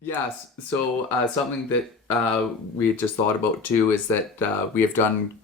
Yes. So something that we just thought about too is that we have done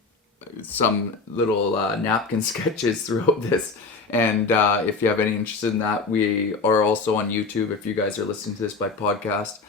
some little napkin sketches throughout this. And if you have any interest in that, we are also on YouTube. If you guys are listening to this by podcast,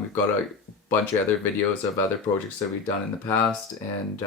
we've got a bunch of other videos of other projects that we've done in the past. And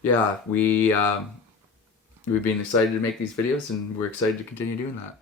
yeah, we've been excited to make these videos, and we're excited to continue doing that.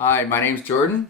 Hi, my name's Jordan.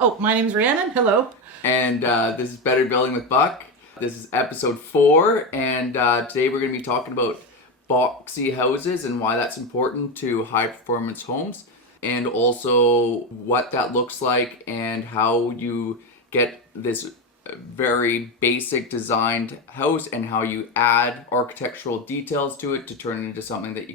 Oh, my name's Rhiannon. Hello. And this is Better Building with Buck. This is episode 4, and today we're going to be talking about boxy houses and why that's important to high performance homes, and also what that looks like and how you get this very basic designed house and how you add architectural details to it to turn it into something that you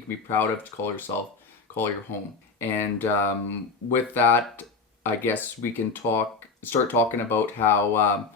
can be proud of to call your home. And with that, I guess we can start talking about how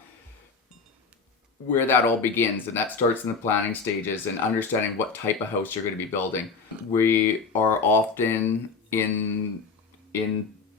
where that all begins, and that starts in the planning stages and understanding what type of house you're going to be building. We are often in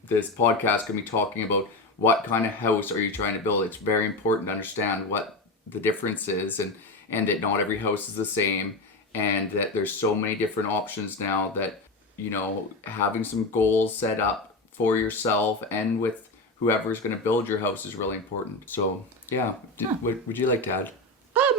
this podcast going to be talking about what kind of house are you trying to build. It's very important to understand what the difference is, and that not every house is the same, and that there's so many different options now that, you know, having some goals set up for yourself and with whoever's going to build your house is really important. So yeah, what would you like to add?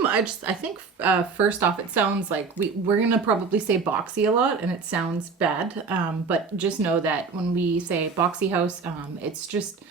I think first off, it sounds like we're gonna probably say boxy a lot, and it sounds bad. But just know that when we say boxy house, it's just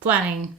planning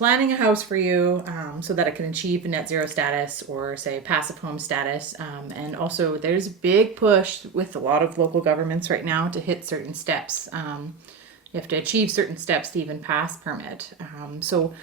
a house for you, so that it can achieve net zero status or say passive home status. And also, there's a big push with a lot of local governments right now to hit certain steps. You have to achieve certain steps to even pass permit. So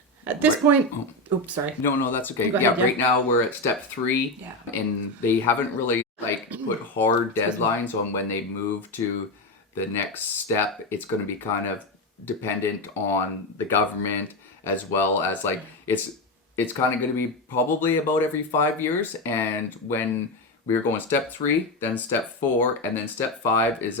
at this point, oops, sorry. No, that's okay. Ahead, right now we're at step 3, and they haven't really put hard deadlines on when they move to the next step. It's going to be kind of dependent on the government, as well as it's kind of going to be probably about every 5 years. And when we're going step 3, then step 4, and then step 5 is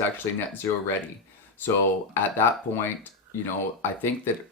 actually net zero ready. So at that point, you know, I think that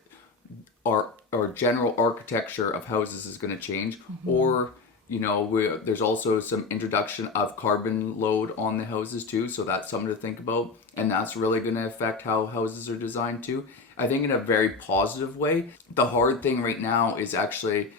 our general architecture of houses is going to change. Mm-hmm. Or, you know, there's also some introduction of carbon load on the houses too. So that's something to think about. And that's really going to affect how houses are designed too. I think in a very positive way. The hard thing right now is actually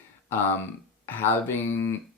having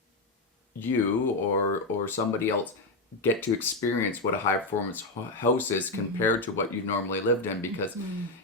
you or somebody else get to experience what a high performance house is compared to what you normally lived in, because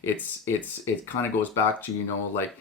it kind of goes back to, you know, like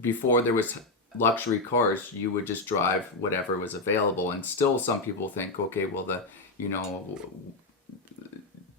before there was luxury cars, you would just drive whatever was available, and still some people think, okay, well,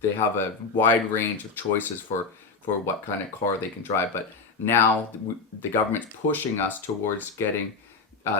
they have a wide range of choices for what kind of car they can drive. But now the government's pushing us towards getting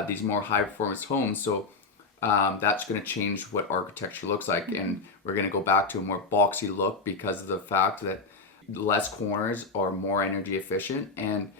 these more high performance homes. So that's going to change what architecture looks like, and we're going to go back to a more boxy look because of the fact that less corners are more energy efficient, and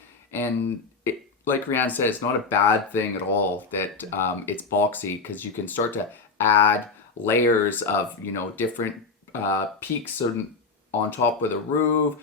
it, like Rhiannon said, it's not a bad thing at all that it's boxy, because you can start to add layers of, you know, different peaks on top of the roof,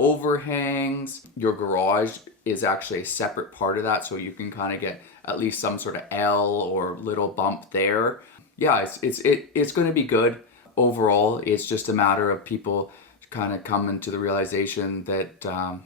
overhangs. Your garage is actually a separate part of that, so you can kind of get at least some sort of L or little bump there. Yeah, it's going to be good overall. It's just a matter of people kind of coming to the realization that the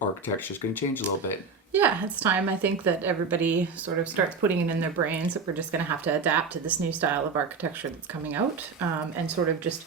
architecture is going to change a little bit. Yeah, it's time. I think that everybody sort of starts putting it in their brains that we're just going to have to adapt to this new style of architecture that's coming out, and sort of just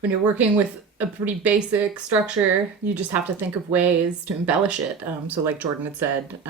when you're working with a pretty basic structure, you just have to think of ways to embellish it. So like Jordan had said,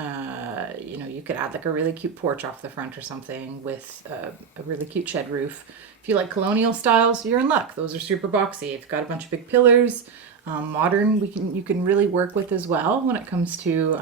you know, you could add like a really cute porch off the front or something with a really cute shed roof. If you like colonial styles, you're in luck. Those are super boxy. If you've got a bunch of big pillars, modern, you can really work with as well when it comes to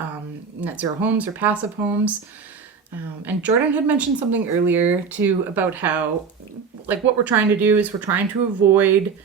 net zero homes or passive homes. And Jordan had mentioned something earlier too about how, like, what we're trying to do is we're trying to avoid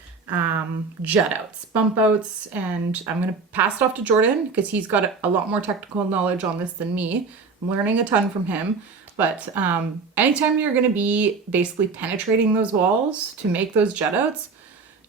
jut outs, bump outs, and I'm going to pass it off to Jordan because he's got a lot more technical knowledge on this than me. I'm learning a ton from him. But anytime you're going to be basically penetrating those walls to make those jut outs,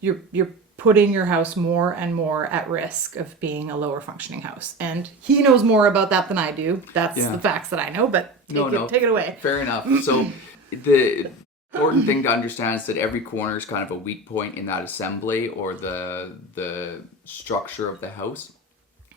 you're putting your house more and more at risk of being a lower functioning house. And he knows more about that than I do. That's the facts that I know, but take it away. Fair enough. So the important thing to understand is that every corner is kind of a weak point in that assembly or the structure of the house.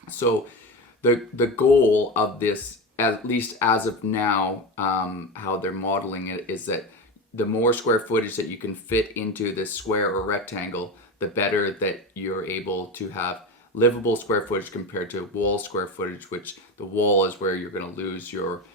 So the goal of this, at least as of now, how they're modeling it, is that the more square footage that you can fit into this square or rectangle, the better that you're able to have livable square footage compared to wall square footage, which the wall is where you're going to lose your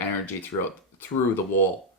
energy through the wall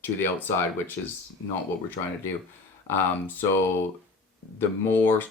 to the outside, which is not what we're trying to do. So the more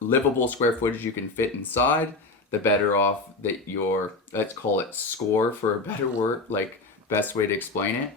livable square footage you can fit inside, the better off that your, let's call it score for a better word, like best way to explain it.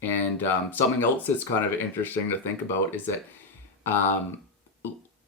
And something else that's kind of interesting to think about is that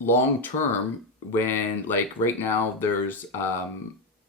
long term, when like right now there's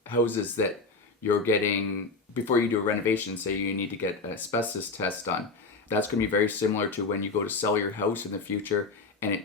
houses that you're getting, before you do a renovation, say you need to get an asbestos test done. That's going to be very similar to when you go to sell your house in the future and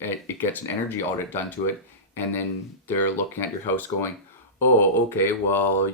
it gets an energy audit done to it, and then they're looking at your house going, oh, okay, well,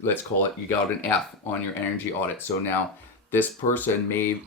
let's call it, you got an F on your energy audit. So now this person may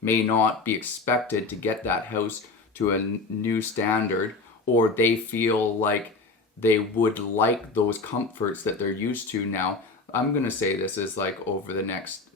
not be expected to get that house to a new standard, or they feel like they would like those comforts that they're used to now. I'm going to say this is like over the next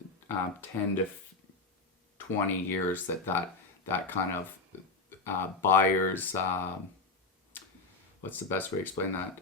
10 to 20 years that kind of buyers, what's the best way to explain that?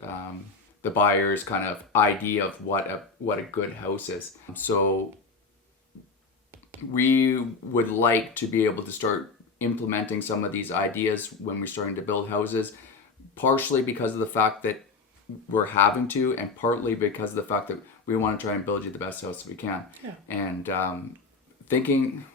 The buyer's kind of idea of what a good house is. So we would like to be able to start implementing some of these ideas when we're starting to build houses, partially because of the fact that we're having to, and partly because of the fact that we want to try and build you the best house we can. Yeah. And thinking,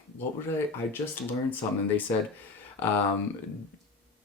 I just learned something. They said,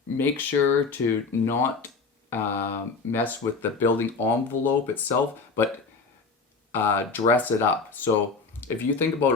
make sure to not mess with the building envelope itself, but dress it up. So if you think about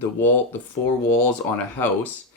the four walls on a house,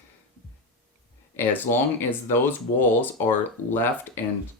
as long as those walls are left and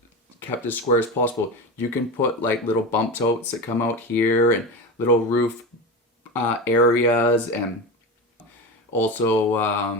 kept as square as possible, you can put like little bump outs that come out here and little roof areas, and also I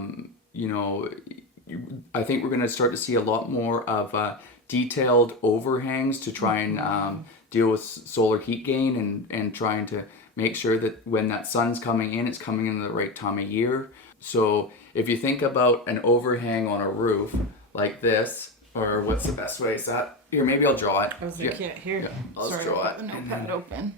think we're going to start to see a lot more of detailed overhangs to try and deal with solar heat gain and trying to make sure that when that sun's coming in, it's coming in the right time of year. So if you think about an overhang on a roof like this, or what's the best way? Is that here? Maybe I'll draw it. I was like, here. Yeah, I'll Sorry, draw I've got it. the notepad open.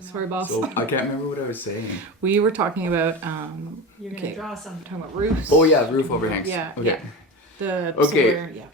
Sorry, boss. So I can't remember what I was saying. We were talking about You're gonna draw some. talking about roofs. Oh yeah, roof overhangs. Yeah. Okay. Yeah. Okay. Yeah.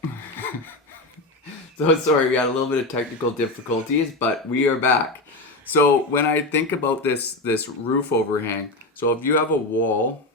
So sorry, we had a little bit of technical difficulties, but we are back. So when I think about this roof overhang, so if you have a wall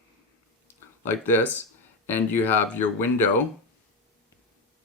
like this and you have your window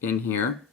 in here,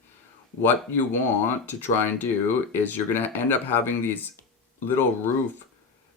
what you want to try and do is you're going to end up having these little roof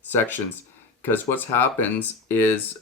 sections, because what happens is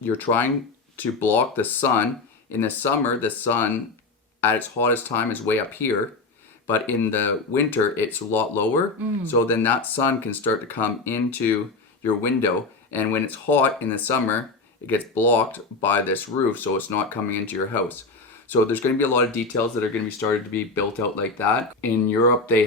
you're trying to block the sun. In the summer, the sun at its hottest time is way up here, but in the winter it's a lot lower. So then that sun can start to come into your window, and when it's hot in the summer, it gets blocked by this roof, so it's not coming into your house. So there's going to be a lot of details that are going to be started to be built out like that. In Europe, they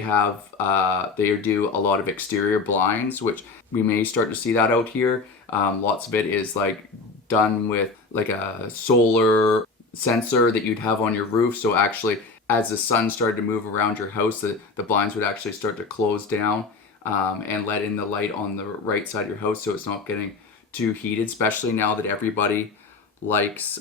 do a lot of exterior blinds, which we may start to see that out here. Lots of it is like done with like a solar sensor that you'd have on your roof. So actually, as the sun started to move around your house, the blinds would actually start to close down and let in the light on the right side of your house, so it's not getting too heated, especially now that everybody likes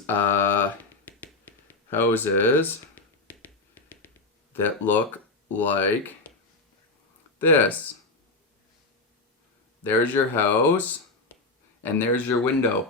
houses that look like this. There's your house, and there's your window.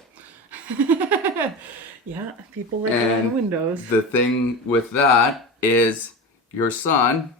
Yeah, people like having windows. The thing with that is your sun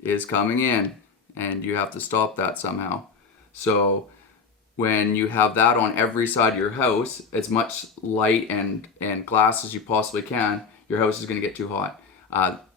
is coming in, and you have to stop that somehow. So when you have that on every side of your house, as much light and glass as you possibly can, your house is going to get too hot.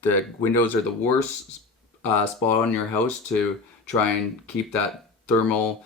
The windows are the worst spot on your house to try and keep that thermal,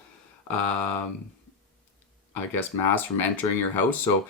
mass from entering your house. So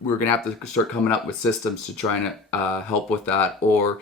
we're going to have to start coming up with systems to try and help with that, or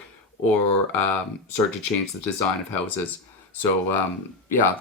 start to change the design of houses. So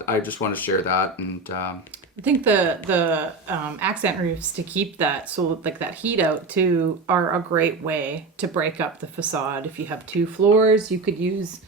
I just want to share that. And I think the accent roofs, to keep that, so like that heat out too, are a great way to break up the facade. If you have 2 floors, you could use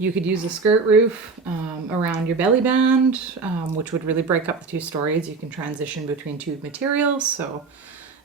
a skirt roof around your belly band, which would really break up the 2 stories. You can transition between 2 materials. So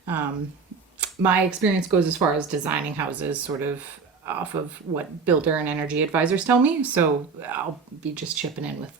my experience goes as far as designing houses sort of off of what builder and energy advisors tell me. So I'll be just chipping in with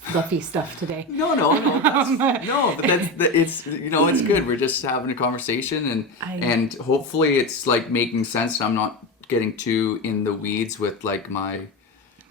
fluffy stuff today. No, but it's it's good. We're just having a conversation, and hopefully it's like making sense. I'm not getting too in the weeds with like my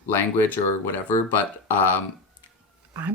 language or whatever, but I'm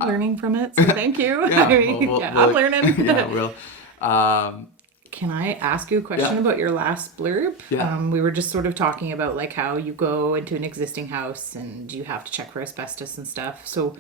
learning from it, so thank you. Yeah, I'm learning. Yeah, Can I ask you a question about your last blurb? Yeah. We were just sort of talking about like how you go into an existing house and you have to check for asbestos and stuff. So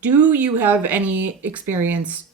do you have any experience,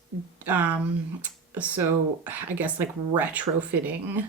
so I guess like retrofitting,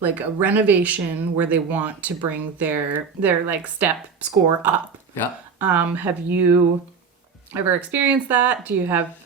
like a renovation where they want to bring their like step score up? Yeah. Have you ever experienced that? Do you have,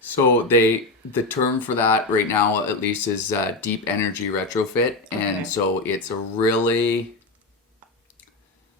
So the term for that right now at least is deep energy retrofit. And so it's a really...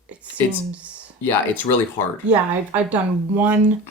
It seems... It's really hard. Yeah, I've done one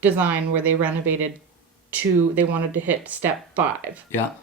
design where they renovated they wanted to hit step 5. Yeah.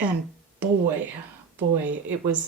And boy, it was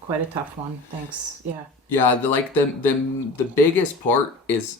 quite a tough one. Thanks. Yeah. Yeah, the biggest part is,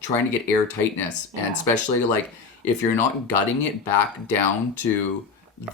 trying to get air tightness, and especially like if you're not gutting it back down to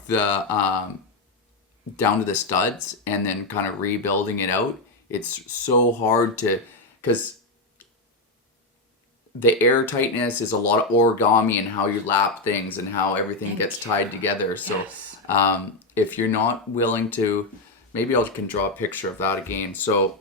the studs and then kind of rebuilding it out, it's so hard because the air tightness is a lot of origami and how you lap things and how everything gets tied together. So if you're not willing to, maybe I can draw a picture of that again. So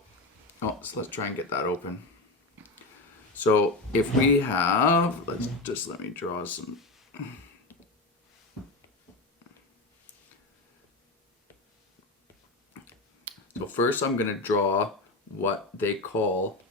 let's try and get that open. So if we have, let me draw some. So first I'm going to draw what they call,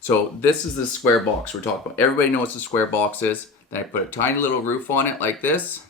so this is the square box we're talking about. Everybody knows what a square box is. Then I put a tiny little roof on it like this.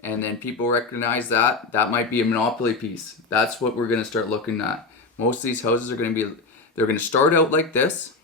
And then people recognize that might be a Monopoly piece. That's what we're going to start looking at. Most of these houses are going to they're going to start out like this.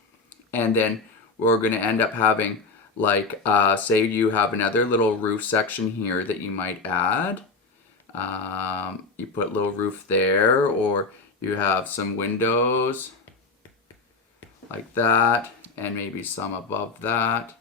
And then we're going to end up having like, say you have another little roof section here that you might add. You put a little roof there, or you have some windows like that, and maybe some above that.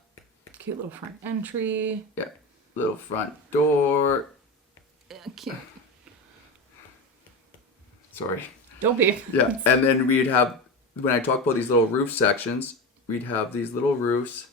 Cute little front entry. Yeah, little front door. Yeah, cute. Sorry. Don't be. Yeah, and then we'd have, when I talk about these little roof sections, we'd have these little roofs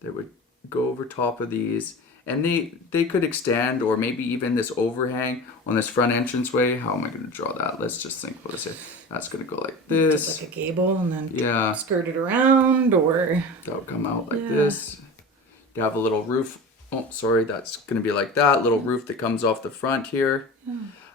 that would go over top of these, and they could extend, or maybe even this overhang on this front entranceway. How am I going to draw that? Let's just think about this here. That's going to go like this. Just like a gable, and then skirt it around, or... That would come out like this. You have a little roof. Oh, sorry, that's going to be like that. Little roof that comes off the front here.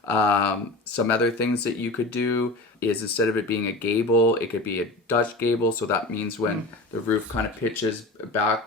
Some other things that you could do is, instead of it being a gable, it could be a Dutch gable. So that means when the roof kind of pitches back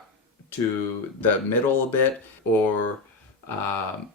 to the middle a bit, or I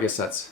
guess that's,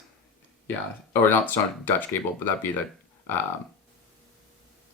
or not, it's not a Dutch gable, but that'd be the,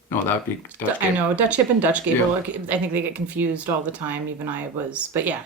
no, that would be Dutch gable. I know, Dutch hip and Dutch gable, I think they get confused all the time, even but yeah,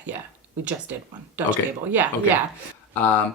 we just did one, Dutch gable, yeah.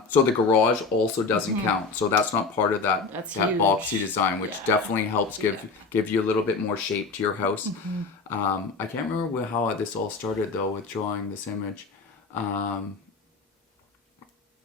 So the garage also doesn't count, so that's not part of that boxy design, which definitely helps give you a little bit more shape to your house. I can't remember how this all started though, with drawing this image.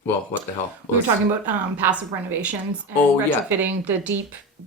Well, what the hell? We were talking about passive renovations and retrofitting the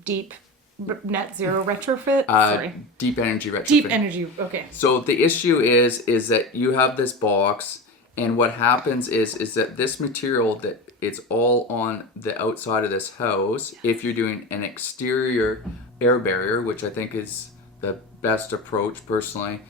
deep net zero retrofit? Sorry. Deep energy retrofit. Deep energy, okay. So the issue is that you have this box, and what happens is that this material that it's all on the outside of this house. If you're doing an exterior air barrier, which I think is the best approach personally,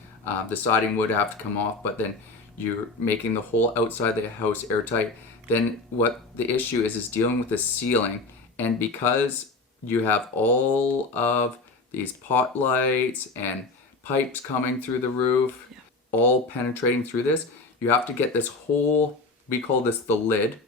the siding would have to come off, but then you're making the whole outside of the house airtight. Then what the issue is dealing with the ceiling, and because you have all of these pot lights and pipes coming through the roof, all penetrating through this, you have to get this whole, we call this the lid,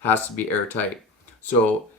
has to be airtight. So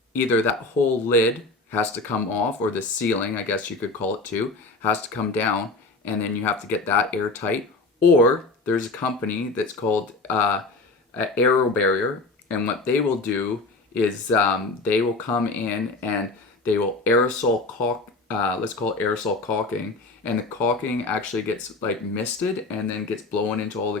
either that whole lid has to come off, or the ceiling, I guess you could call it too, has to come down, and then you have to get that airtight. Or there's a company that's called Aero Barrier, and what they will do is they will come in and they will aerosol caulk, let's call it aerosol caulking, and the caulking actually gets like misted and then gets blown into all the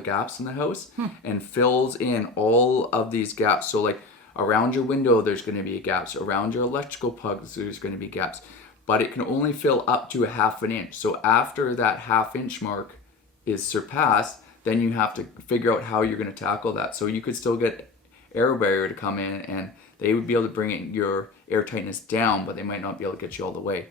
gaps in the house and fills in all of these gaps. So like around your window there's going to be gaps, around your electrical plugs there's going to be gaps, but it can only fill up to a 1/2 inch. So after that 1/2 inch mark is surpassed, then you have to figure out how you're going to tackle that. So you could still get air barrier to come in and they would be able to bring your air tightness down, but they might not be able to get you all the way.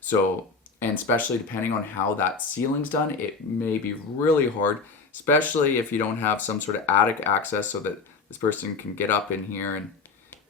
So, and especially depending on how that ceiling's done, it may be really hard, especially if you don't have some sort of attic access so that this person can get up in here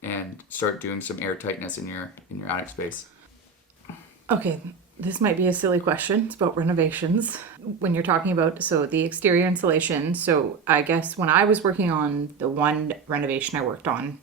and start doing some air tightness in your attic space. Okay, this might be a silly question. It's about renovations. When you're talking about, so the exterior insulation, so I guess when I was working on the one renovation I worked on,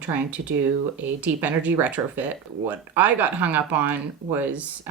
trying to do a deep energy retrofit, what I got hung up on was,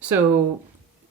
so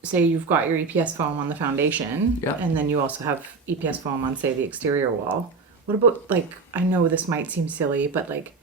say you've got your EPS foam on the foundation, and then you also have EPS foam on, say, the exterior wall. What about, like, I know this might seem silly, but like,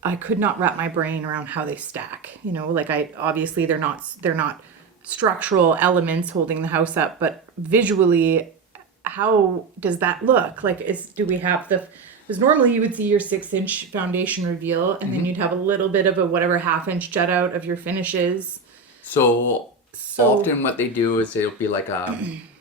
I could not wrap my brain around how they stack. You know, like obviously they're not structural elements holding the house up, but visually, how does that look? Like, do we have because normally you would see your 6-inch foundation reveal, and then you'd have a little bit of a whatever 1/2 inch jut out of your finishes. So often what they do is it'll be like a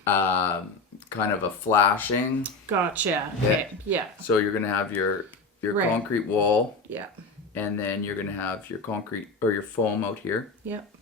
kind of a flashing. Gotcha. Okay. Yeah. So you're gonna have your Right. concrete wall. Yeah. And then you're gonna have your concrete or your foam out here. Yep.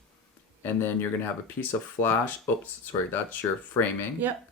And then you're gonna have a piece of flash. Oops, sorry, that's your framing. Yep.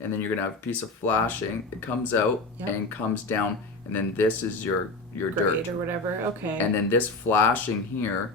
And then you're gonna have a piece of flashing that comes out and comes down, and then this is your Grade dirt or whatever. Okay. And then this flashing here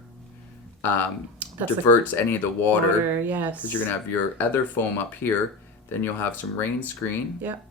diverts any of the water. Yes. Because you're gonna have your other foam up here. Then you'll have some rain screen. Yep.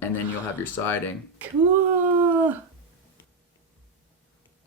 And then you'll have your siding. Cool.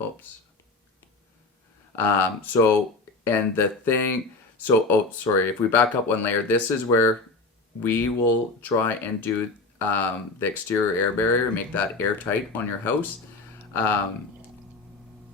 Oops. If we back up one layer, this is where we will try and do the exterior air barrier, make that airtight on your house.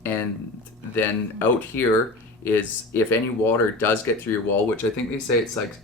And then out here is if any water does get through your wall, which I think they say it's like,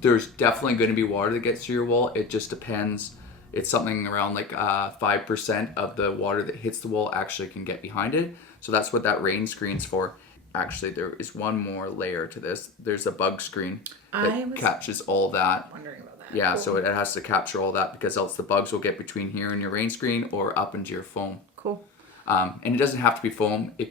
there's definitely going to be water that gets through your wall. It just depends. It's something around like 5% of the water that hits the wall actually can get behind it. So that's what that rain screen's for. Actually, there is one more layer to this. There's a bug screen that captures all that. Wondering about that. Yeah, Cool. so it has to capture all that because else the bugs will get between here and your rain screen or up into your foam. Cool. And it doesn't have to be foam. It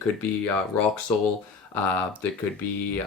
could be rock sole. There could be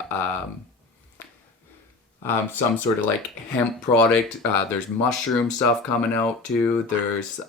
some sort of like hemp product. There's mushroom stuff coming out too. There's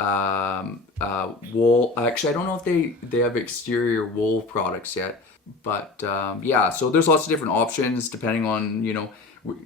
wool. Actually, I don't know if they have exterior wool products yet. But yeah, so there's lots of different options depending on, you know,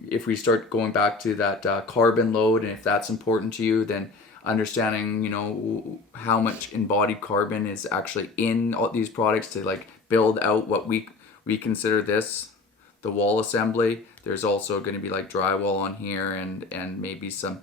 if we start going back to that carbon load, and if that's important to you, then understanding, you know, how much embodied carbon is actually in all these products to like build out what we consider this, the wall assembly. There's also going to be like drywall on here and maybe some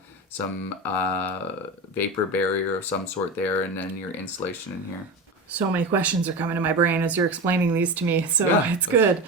vapor barrier of some sort there, and then your insulation in here. So many questions are coming to my brain as you're explaining these to me, so Yeah, it's good.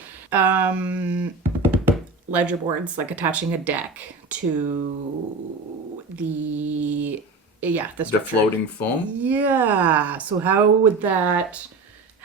Ledger boards, like attaching a deck to the structure. The floating foam? Yeah. So how would that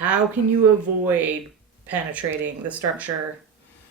how can you avoid penetrating the structure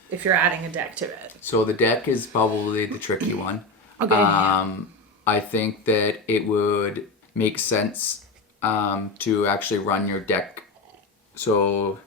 if you're adding a deck to it? So the deck is probably the tricky one. Okay. I think that it would make sense to actually run your deck. So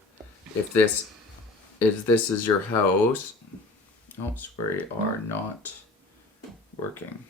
if this is your house, oh, sorry, are not working.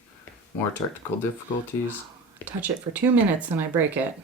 More technical difficulties. Touch it for 2 minutes and I break it.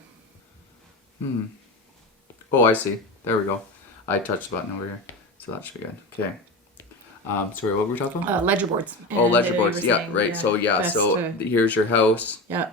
Oh, I see. There we go. I touched the button over here, so that should be good. Okay. Sorry, what were we talking about? Ledger boards. Oh, And ledger you boards. were Yeah, saying, right. So best to- here's your house. Yeah.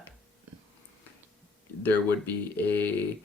There would be a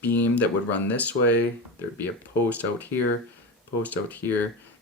beam that would run this way. There'd be a post out here,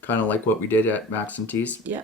kind of like what we did at Max and T's. Yeah.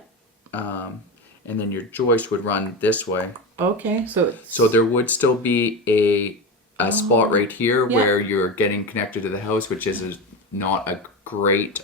And then your joist would run this way. Okay, so it's, So there would still be a spot right here Yeah. where you're getting connected to the house, which is not a great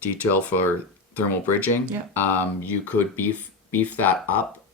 detail for thermal bridging. Yeah. You could beef that up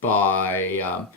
by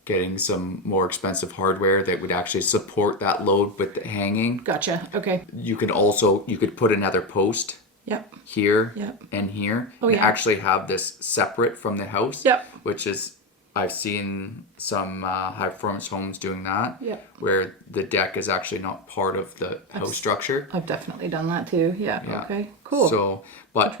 getting some more expensive hardware that would actually support that load with the hanging. gotcha. Okay. You could put another post Yep. here Yep. and here, Oh, and yeah. actually have this separate from the house. Yep. Which is, I've seen some high performance homes doing that. Yep. Where the deck is actually not part of the house structure. I've definitely done that too. Yeah. Yeah. Okay. Cool. So, but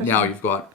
now you've got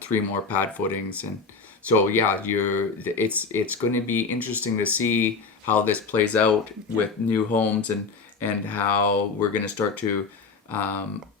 3 more pad footings, and so yeah, it's going to be interesting to see how this plays out with new homes and how we're going to start to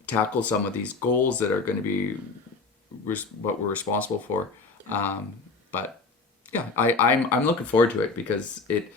tackle some of these goals that are going to be what we're responsible for. But yeah, I'm looking forward to it because it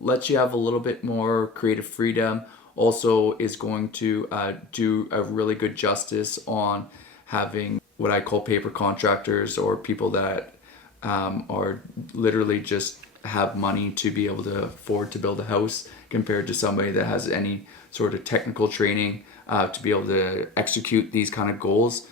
lets you have a little bit more creative freedom. Also is going to do a really good justice on having what I call paper contractors, or people that are literally just have money to be able to afford to build a house, compared to somebody that has any sort of technical training to be able to execute these kind of goals.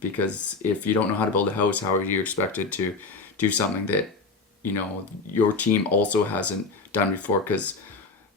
Because if you don't know how to build a house, how are you expected to do something that, you know, your team also hasn't done before? Because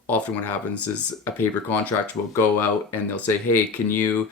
often what happens is a paper contractor will go out and they'll say, hey, can you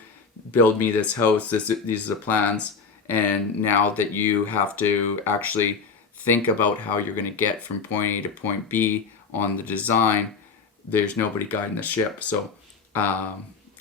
build me this house? These are the plans. And now that you have to actually think about how you're going to get from point A to point B on the design, there's nobody guiding the ship. So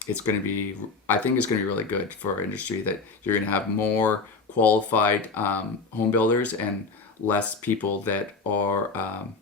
it's going to be, I think it's going to be really good for our industry, that you're going to have more qualified home builders and less people that are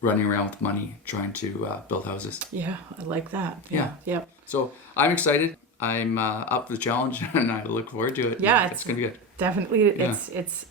running around with money trying to build houses. Yeah, I like that. Yeah. Yep. So I'm excited. I'm up for the challenge and I look forward to it. Yeah, it's going to be good. Definitely. Yeah. It's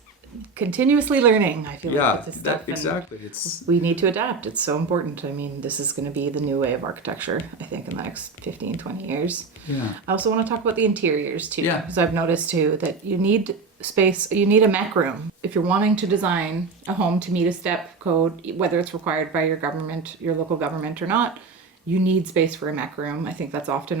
continuously learning. I feel Yeah, like with this stuff. And exactly. It's we need to adapt. It's so important. I mean, this is going to be the new way of architecture, I think, in the next 15, 20 years. yeah. I also want to talk about the interiors too. Yeah. Because I've noticed too that you need space, you need a mech room. If you're wanting to design a home to meet a step code, whether it's required by your government, your local government or not, you need space for a mech room. I think that's often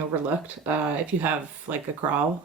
overlooked. If you have like a crawl,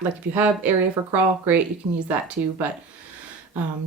like if you have area for crawl, great, you can use that too. But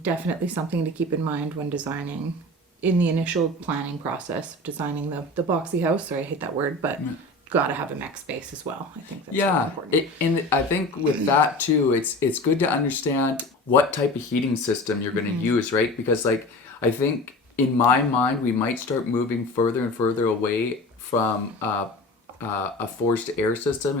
definitely something to keep in mind when designing, in the initial planning process of designing the boxy house. Sorry, I hate that word, but gotta have a mech space as well. I think that's really important. And I think with that too, it's good to understand what type of heating system you're going to use, right? Because like, I think in my mind, we might start moving further and further away from a forced air system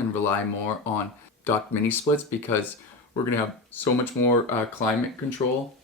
and rely more on duct mini splits, because we're going to have so much more climate control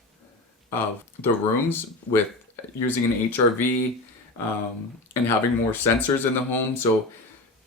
of the rooms with using an HRV and having more sensors in the home. So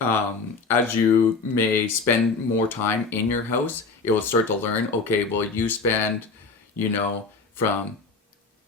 as you may spend more time in your house, it will start to learn, okay, well, you spend, from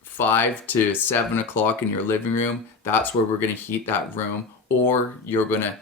5 to 7 o'clock in your living room, that's where we're going to heat that room. Or you're going to,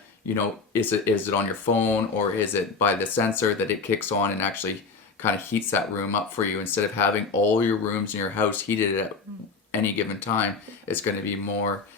is it on your phone, or is it by the sensor that it kicks on and actually kind of heats that room up for you, instead of having all your rooms in your house heated at any given time. It's going to be more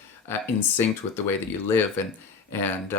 in sync with the way that you live. And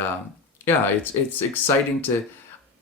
yeah, it's exciting to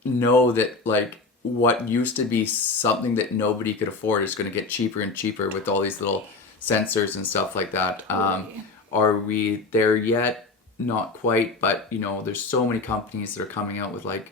know that like what used to be something that nobody could afford is going to get cheaper and cheaper with all these little sensors and stuff like that. Totally. Are we there yet? Not quite, but there's so many companies that are coming out with like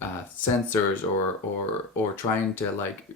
sensors or trying to like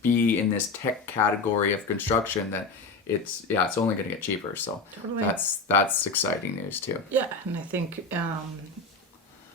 be in this tech category of construction that it's only going to get cheaper. So Totally. that's exciting news too. Yeah, and I think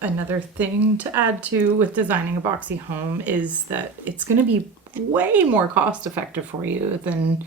another thing to add to with designing a boxy home is that it's going to be way more cost effective for you than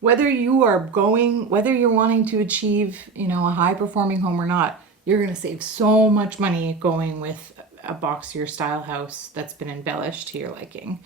whether you're wanting to achieve, a high performing home or not. You're going to save so much money going with a boxier style house that's been embellished to your liking.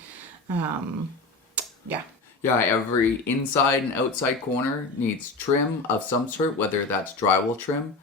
Yeah, every inside and outside corner needs trim of some sort, whether that's drywall trim,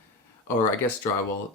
or I guess drywall,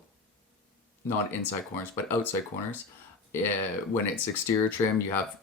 not inside corners, but outside corners. When it's exterior trim, you have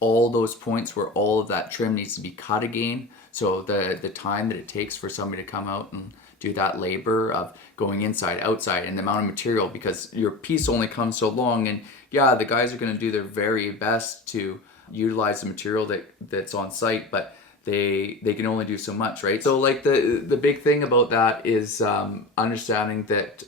all those points where all of that trim needs to be cut again. So the time that it takes for somebody to come out and do that labor of going inside, outside, and the amount of material, because your piece only comes so long, and the guys are going to do their very best to utilize the material that's on site, but they can only do so much, right? So like the big thing about that is understanding that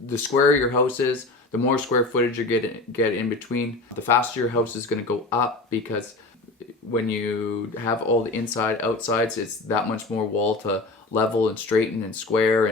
the squarer your house is, the more square footage you get in between, the faster your house is going to go up, because when you have all the inside outsides, it's that much more wall to level and straighten and square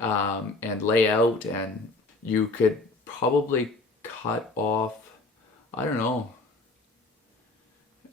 and lay out, and you could probably cut off, I don't know,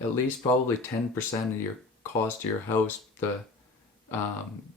at least probably 10% of your cost of your house,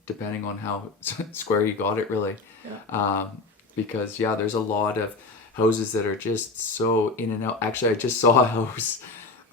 depending on how square you got it, really. Yeah. Because there's a lot of houses that are just so in and out. Actually, I just saw a house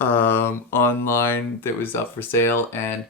online that was up for sale, and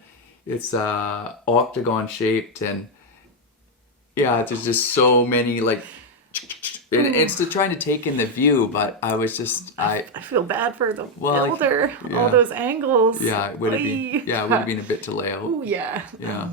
it's octagon shaped, and there's just so many like, and it's to trying to take in the view, but I was just I feel bad for the builder. all those angles. Yeah, it would have been. Yeah, it would have been a bit to lay out. Oh yeah. Yeah,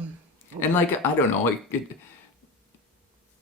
and like I don't know,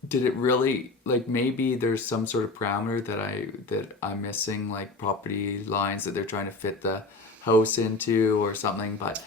did it really, like, maybe there's some sort of parameter that I'm missing, like property lines that they're trying to fit the house into or something, but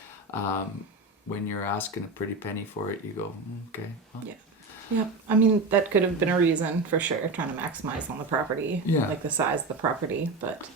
when you're asking a pretty penny for it, you go, okay. Well. Yeah, I mean, that could have been a reason for sure, trying to maximize on the property, Yeah. like the size of the property, but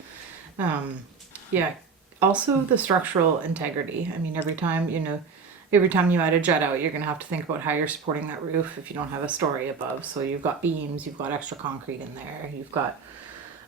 also the structural integrity. I mean, every time you add a jut out, you're going to have to think about how you're supporting that roof if you don't have a story above. So you've got beams, you've got extra concrete in there, you've got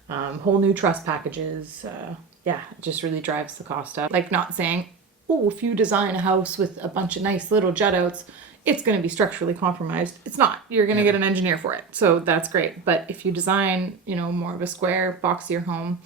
whole new truss packages. It just really drives the cost up. Like, not saying, if you design a house with a bunch of nice little jut outs, it's going to be structurally compromised. It's not. You're going to get an engineer for it. So that's great. But if you design, more of a square, boxier home,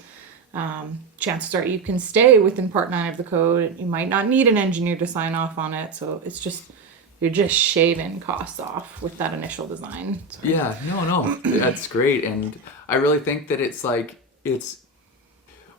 chances are you can stay within Part 9 of the code. You might not need an engineer to sign off on it. So it's just, you're just shaving costs off with that initial design. So. Yeah, no, that's great. And I really think that it's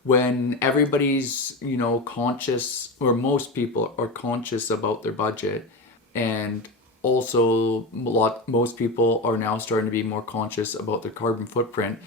when everybody's, conscious, or most people are conscious about their budget, and also most people are now starting to be more conscious about their carbon footprint,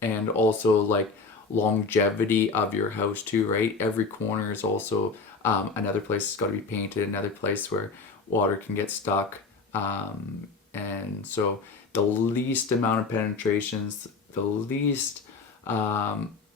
and also like longevity of your house too, right? Every corner is also another place that's got to be painted, another place where water can get stuck, and so the least amount of penetrations, the least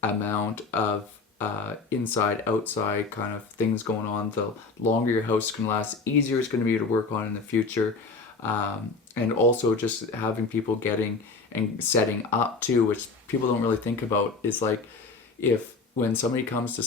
amount of inside outside kind of things going on, the longer your house can last, easier it's going to be to work on in the future, and also just having people getting and setting up too, which people don't really think about, is like, when somebody comes to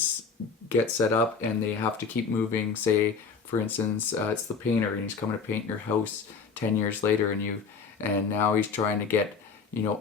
get set up and they have to keep moving, say for instance it's the painter and he's coming to paint your house 10 years later, and now he's trying to get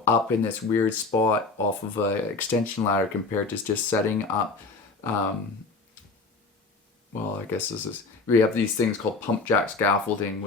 up in this weird spot off of a extension ladder compared to just setting up. I guess we have these things called pump jack scaffolding,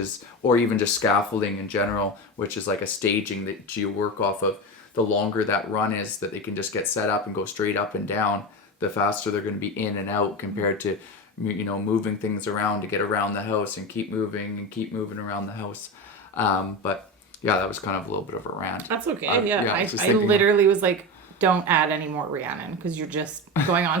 or even just scaffolding in general, which is like a staging that you work off of. The longer that run is that they can just get set up and go straight up and down, the faster they're going to be in and out, compared to moving things around to get around the house and keep moving around the house. But that was kind of a little bit of a rant. That's okay. I I literally was like don't add any more Rhiannon because you're just going on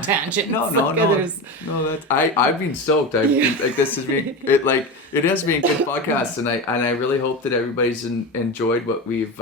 tangents. No. There's... No, that's I've been stoked. Like this has been it has been a good podcast, and I really hope that everybody's enjoyed what we've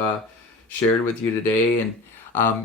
shared with you today. And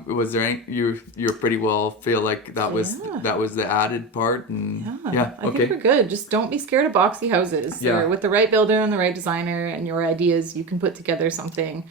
was there any you're pretty well feel like that was the added part? And I think we're good. Just don't be scared of boxy houses. With the right builder and the right designer and your ideas, you can put together something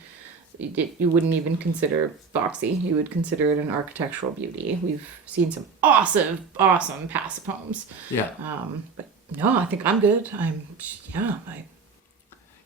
you wouldn't even consider boxy. You would consider it an architectural beauty. We've seen some awesome passive homes. But no, I think I'm good.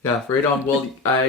Yeah, right on. Well, I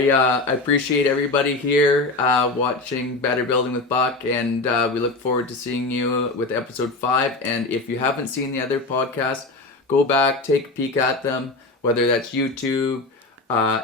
appreciate everybody here watching Better Building with Buck, and we look forward to seeing you with episode 5. And if you haven't seen the other podcasts, go back, take a peek at them, whether that's YouTube,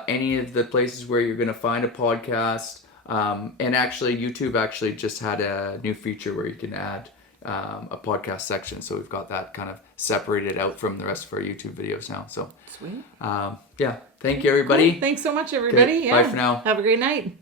any of the places where you're going to find a podcast. And actually, YouTube actually just had a new feature where you can add a podcast section. So we've got that kind of separated out from the rest of our YouTube videos now. So sweet. Thank you, everybody. Cool. Thanks so much, everybody. Okay, bye for now. Have a great night.